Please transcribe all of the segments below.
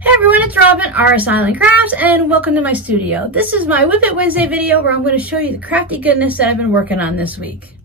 Hey everyone, it's Robin, RsIslandCrafts, and welcome to my studio. This is my Whip It Wednesday video where I'm going to show you the crafty goodness that I've been working on this week.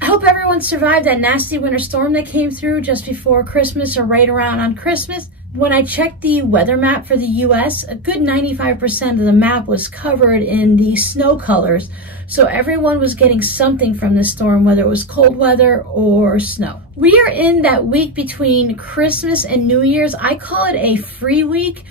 I hope everyone survived that nasty winter storm that came through just before Christmas or right around on Christmas. When I checked the weather map for the US, a good 95% of the map was covered in the snow colors, so everyone was getting something from this storm, whether it was cold weather or snow. We are in that week between Christmas and New Year's. I call it a free week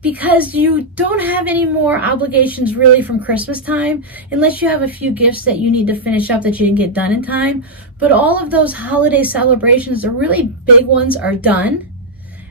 because you don't have any more obligations really from Christmas time, unless you have a few gifts that you need to finish up that you didn't get done in time. But all of those holiday celebrations, the really big ones, are done.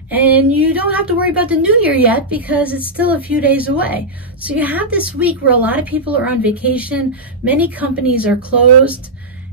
And you don't have to worry about the new year yet because it's still a few days away. So you have this week where a lot of people are on vacation, many companies are closed,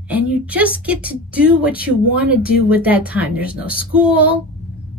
and you just get to do what you want to do with that time. There's no school.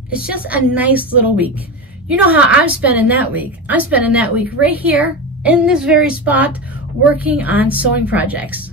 It's just a nice little week. You know how I'm spending that week. I'm spending that week right here in this very spot working on sewing projects.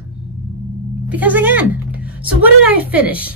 Because again, so what did I finish?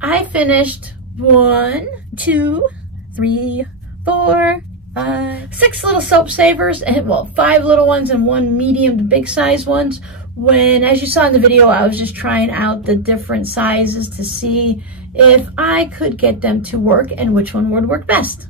I finished 1, 2, 3, 4, 5, 6 little soap savers, and well, 5 little ones and 1 medium to big size ones. When, as you saw in the video, I was just trying out the different sizes to see if I could get them to work and which one would work best.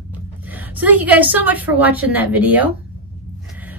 So thank you guys so much for watching that video.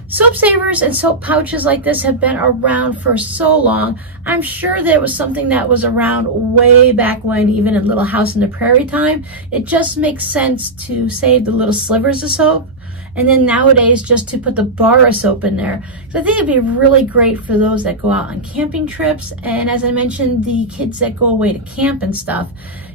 Soap savers and soap pouches like this have been around for so long. I'm sure there was something that was around way back when, even in Little House on the Prairie time. It just makes sense to save the little slivers of soap, and then nowadays just to put the bar of soap in there. So I think it'd be really great for those that go out on camping trips, and as I mentioned, the kids that go away to camp and stuff.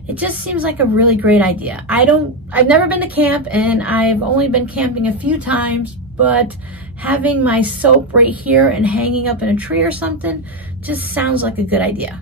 It just seems like a really great idea. I've never been to camp, and I've only been camping a few times, but having my soap right here and hanging up in a tree or something just sounds like a good idea.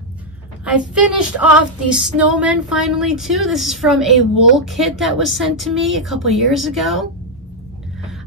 I finished off the snowmen finally too. This is from a wool kit that was sent to me a couple years ago.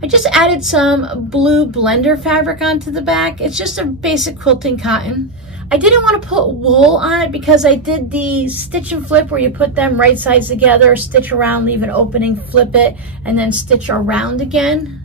I just added some blue blender fabric onto the back. It's just a basic quilting cotton. I didn't want to put wool on it because I did the stitch and flip where you put them right sides together, stitch around, leave an opening, flip it, and then stitch around again.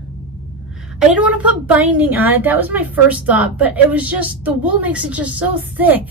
I didn't want to put binding on it. That was my first thought, but it was just, the wool makes it just so thick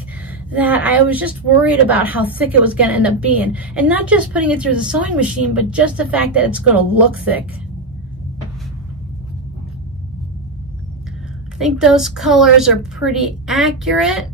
that I was just worried about how thick it was going to end up being. And not just putting it through the sewing machine, but just the fact that it's going to look thick. I think those colors are pretty accurate.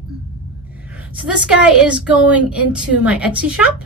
So this guy is going into my Etsy shop.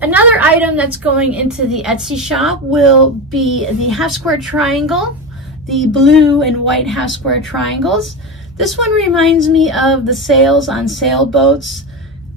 Another item that's going into the Etsy shop will be the half square triangle, the blue and white half square triangles. This one reminds me of the sails on sailboats.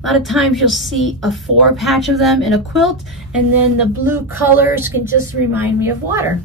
A lot of times you'll see a 4 patch of them in a quilt, and then the blue colors can just remind me of water.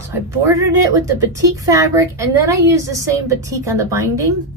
So I bordered it with the batik fabric, and then I used the same batik on the binding.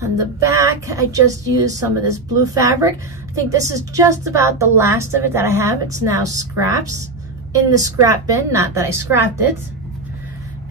On the back, I just used some of this blue fabric. I think this is just about the last of it that I have. It's now scraps in the scrap bin, not that I scrapped it.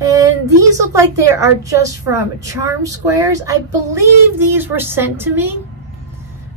And these look like they are just from Charm Squares. I believe these were sent to me.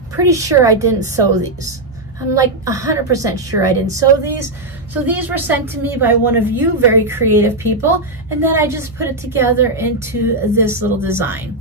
Pretty sure I didn't sew these. I'm like 100% sure I didn't sew these. So these were sent to me by one of you very creative people, and then I just put it together into this little design.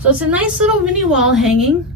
So it's a nice little mini wall hanging.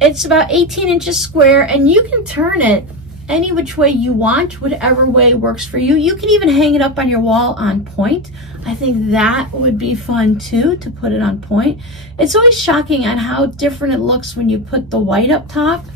It's about 18 inches square, and you can turn it any which way you want, whatever way works for you. You can even hang it up on your wall on point. I think that would be fun too, to put it on point. It's always shocking on how different it looks when you put the white up top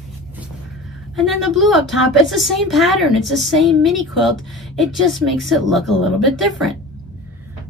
and then the blue up top. It's the same pattern, it's the same mini quilt. It just makes it look a little bit different.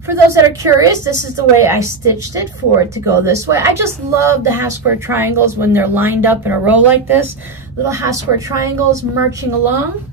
For those that are curious, this is the way I stitched it for it to go this way. I just love the half square triangles when they're lined up in a row like this. Little half square triangles marching along.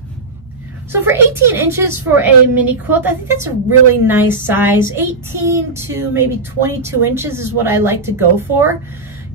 So for 18 inches for a mini quilt, I think that's a really nice size. 18 to maybe 22 inches is what I like to go for.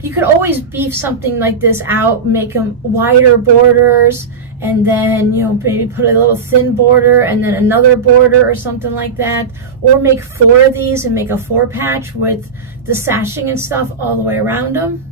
You could always beef something like this out, make them wider borders, and then, you know, maybe put a little thin border and then another border or something like that. Or make 4 of these and make a 4 patch with the sashing and stuff all the way around them.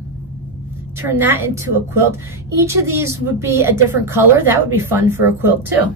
turn that into a quilt. Each of these would be a different color. That would be fun for a quilt too.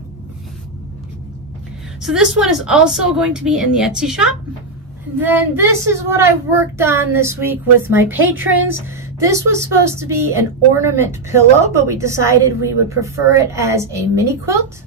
So this one is also going to be in the Etsy shop. And then this is what I worked on this week with my patrons. This was supposed to be an ornament pillow, but we decided we would prefer it as a mini quilt.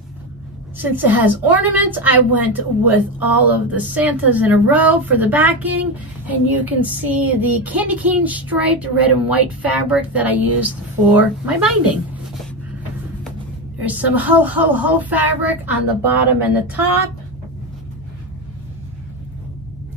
Since it has ornaments, I went with all of the Santas in a row for the backing, and you can see the candy cane striped red and white fabric that I used for my binding. There's some ho ho ho fabric on the bottom and the top.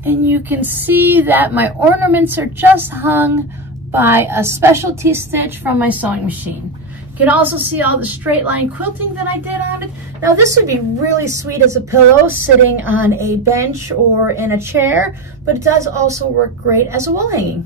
And you can see that my ornaments are just hung by a specialty stitch from my sewing machine. You can also see all the straight line quilting that I did on it. Now this would be really sweet as a pillow sitting on a bench or in a chair, but it does also work great as a wall hanging.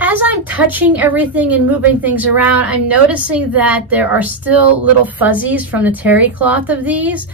As I'm touching everything and moving things around, I'm noticing that there are still little fuzzies from the terry cloth of these.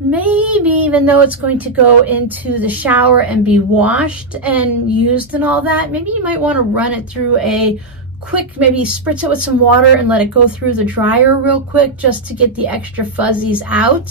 Maybe even though it's going to go into the shower and be washed and used and all that, maybe you might want to run it through a quick, maybe spritz it with some water and let it go through the dryer real quick just to get the extra fuzzies out.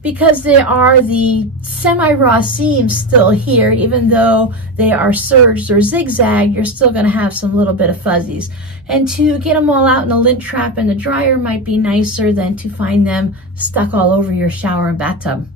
Because they are the semi-raw seams still here, even though they are serged or zigzag, you're still going to have some little bit of fuzzies. And to get them all out in a lint trap in the dryer might be nicer than to find them stuck all over your shower and bathtub.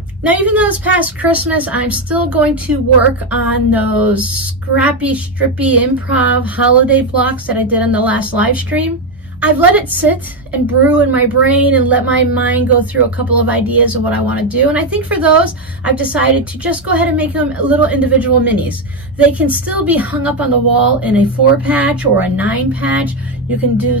Now, even though it's past Christmas, I'm still going to work on those scrappy, strippy improv holiday blocks that I did on the last live stream. I've let it sit and brew in my brain and let my mind go through a couple of ideas of what I want to do. And I think for those, I've decided to just go ahead and make them little individual minis. They can still be hung up on the wall in a 4-patch or a 9-patch. You can do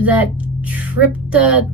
that triptych,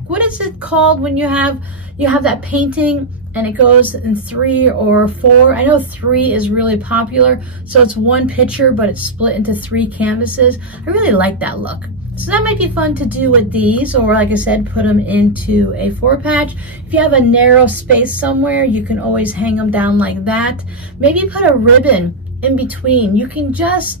what is it called when you have that painting and it goes in 3 or 4. I know 3 is really popular. So it's one picture, but it's split into 3 canvases. I really like that look. So that might be fun to do with these, or like I said, put them into a 4-patch. If you have a narrow space somewhere, you can always hang them down like that. Maybe put a ribbon in between. You can just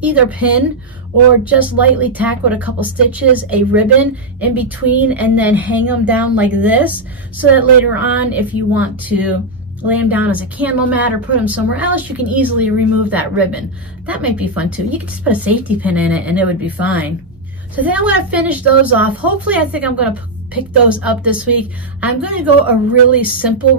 either pin or just lightly tack with a couple stitches a ribbon in between and then hang them down like this, so that later on, if you want to lay them down as a candle mat or put them somewhere else, you can easily remove that ribbon. That might be fun too. You can just put a safety pin in it and it would be fine. So then I'm going to finish those off. Hopefully, I think I'm going to pick those up this week. I'm going to go a really simple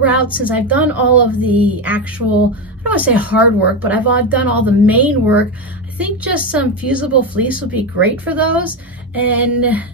route since I've done all of the actual, I don't want to say hard work, but I've done all the main work. I think just some fusible fleece would be great for those. And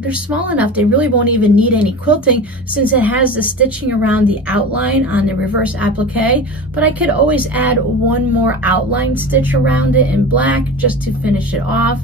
they're small enough, they really won't even need any quilting since it has the stitching around the outline on the reverse applique, but I could always add one more outline stitch around it in black just to finish it off,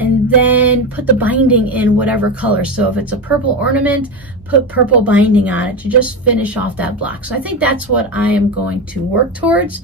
and then put the binding in whatever color. So if it's a purple ornament, put purple binding on it to just finish off that block. So I think that's what I am going to work towards.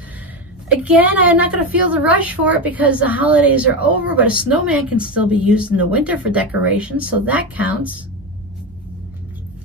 Again, I'm not going to feel the rush for it because the holidays are over, but a snowman can still be used in the winter for decoration, so that counts.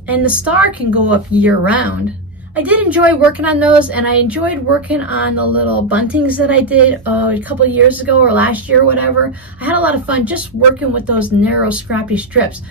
And the star can go up year-round. I did enjoy working on those, and I enjoyed working on the little buntings that I did a couple of years ago or last year or whatever. I had a lot of fun just working with those narrow, scrappy strips.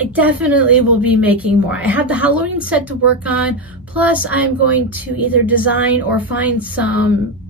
I definitely will be making more. I have the Halloween set to work on, plus I'm going to either design or find some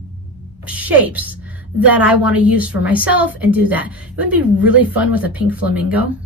shapes that I want to use for myself and do that. It would be really fun with a pink flamingo.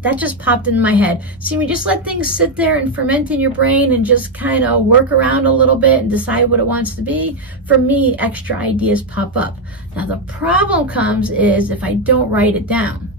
That just popped in my head. See, we just let things sit there and ferment in your brain and just kind of work around a little bit and decide what it wants to be. For me, extra ideas pop up. Now the problem comes is if I don't write it down.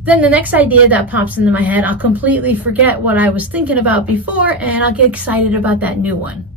Then the next idea that pops into my head, I'll completely forget what I was thinking about before and I'll get excited about that new one.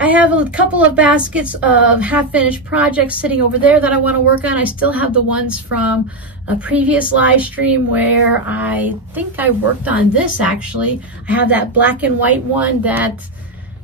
I have a couple of baskets of half-finished projects sitting over there that I want to work on. I still have the ones from a previous live stream where I think I worked on this actually. I have that black and white one that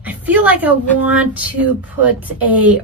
I feel like I want to put a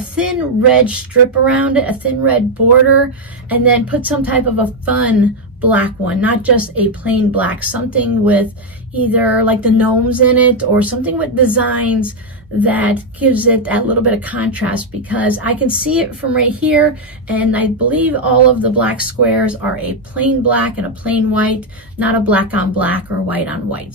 thin red strip around it, a thin red border, and then put some type of a fun black one, not just a plain black, something with either like the gnomes in it or something with designs that gives it that little bit of contrast, because I can see it from right here, and I believe all of the black squares are a plain black and a plain white, not a black on black or white on white.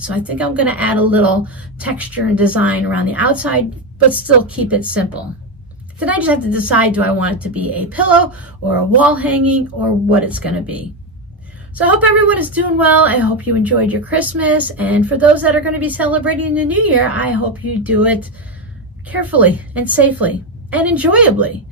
So I think I'm going to add a little texture and design around the outside, but still keep it simple. Then I just have to decide, do I want it to be a pillow or a wall hanging or what it's going to be. So I hope everyone is doing well. I hope you enjoyed your Christmas. And for those that are going to be celebrating the New Year, I hope you do it carefully and safely and enjoyably.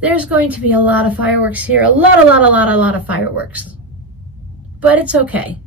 There's going to be a lot of fireworks here. A lot of fireworks. But it's okay.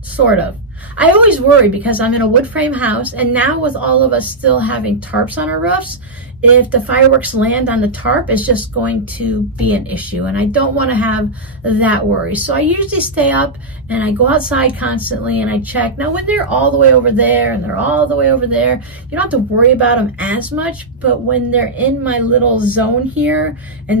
Sort of. I always worry because I'm in a wood frame house, and now with all of us still having tarps on our roofs, if the fireworks land on the tarp, it's just going to be an issue, and I don't want to have that worry. So I usually stay up and I go outside constantly and I check. Now when they're all the way over there and they're all the way over there, you don't have to worry about them as much, but when they're in my little zone here and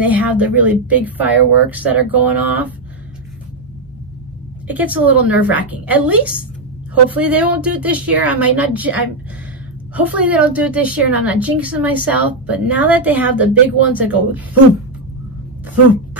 they have the really big fireworks that are going off, it gets a little nerve-wracking. At least, hopefully they won't do it this year. Hopefully they don't do it this year and I'm not jinxing myself, but now that they have the big ones that go boom, boom,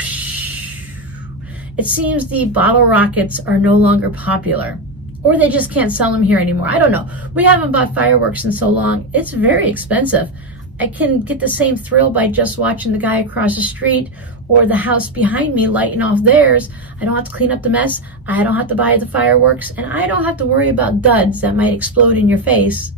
it seems the bottle rockets are no longer popular, or they just can't sell them here anymore. I don't know. We haven't bought fireworks in so long. It's very expensive. I can get the same thrill by just watching the guy across the street or the house behind me lighting off theirs. I don't have to clean up the mess. I don't have to buy the fireworks, and I don't have to worry about duds that might explode in your face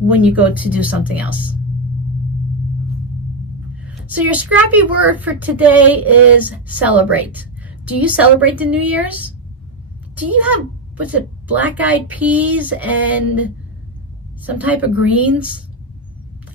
when you go to do something else. So your scrappy word for today is celebrate. Do you celebrate the New Year's? Do you have, what's it, black-eyed peas and some type of greens?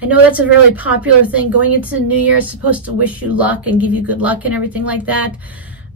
I know that's a really popular thing. Going into the New Year is supposed to wish you luck and give you good luck and everything like that.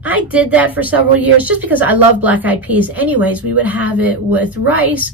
I did that for several years just because I love black-eyed peas. Anyways, we would have it with rice,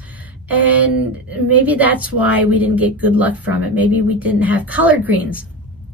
and maybe that's why we didn't get good luck from it. Maybe we didn't have collard greens.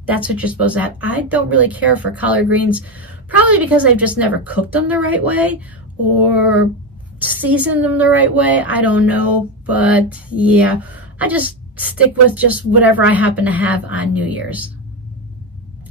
That's what you're supposed to have. I don't really care for collard greens, probably because I've just never cooked them the right way or seasoned them the right way. I don't know, but yeah, I just stick with just whatever I happen to have on New Year's.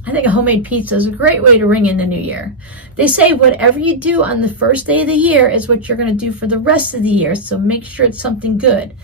I think a homemade pizza is a great way to ring in the New Year. They say whatever you do on the first day of the year is what you're going to do for the rest of the year, so make sure it's something good.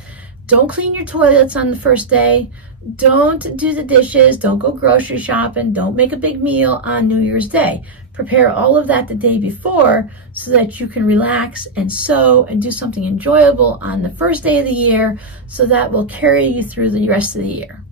Don't clean your toilets on the first day. Don't do the dishes. Don't go grocery shopping. Don't make a big meal on New Year's Day. Prepare all of that the day before so that you can relax and sew and do something enjoyable on the first day of the year, so that will carry you through the rest of the year.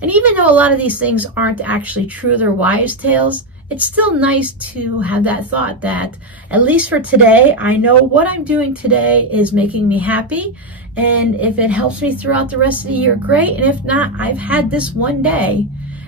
And even though a lot of these things aren't actually true, they're wives' tales, it's still nice to have that thought that, at least for today, I know what I'm doing today is making me happy. And if it helps me throughout the rest of the year, great. And if not, I've had this one day,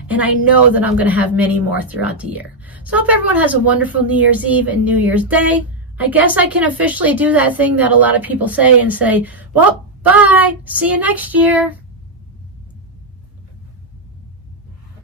and I know that I'm going to have many more throughout the year. So I hope everyone has a wonderful New Year's Eve and New Year's Day. I guess I can officially do that thing that a lot of people say and say, well, bye, see you next year.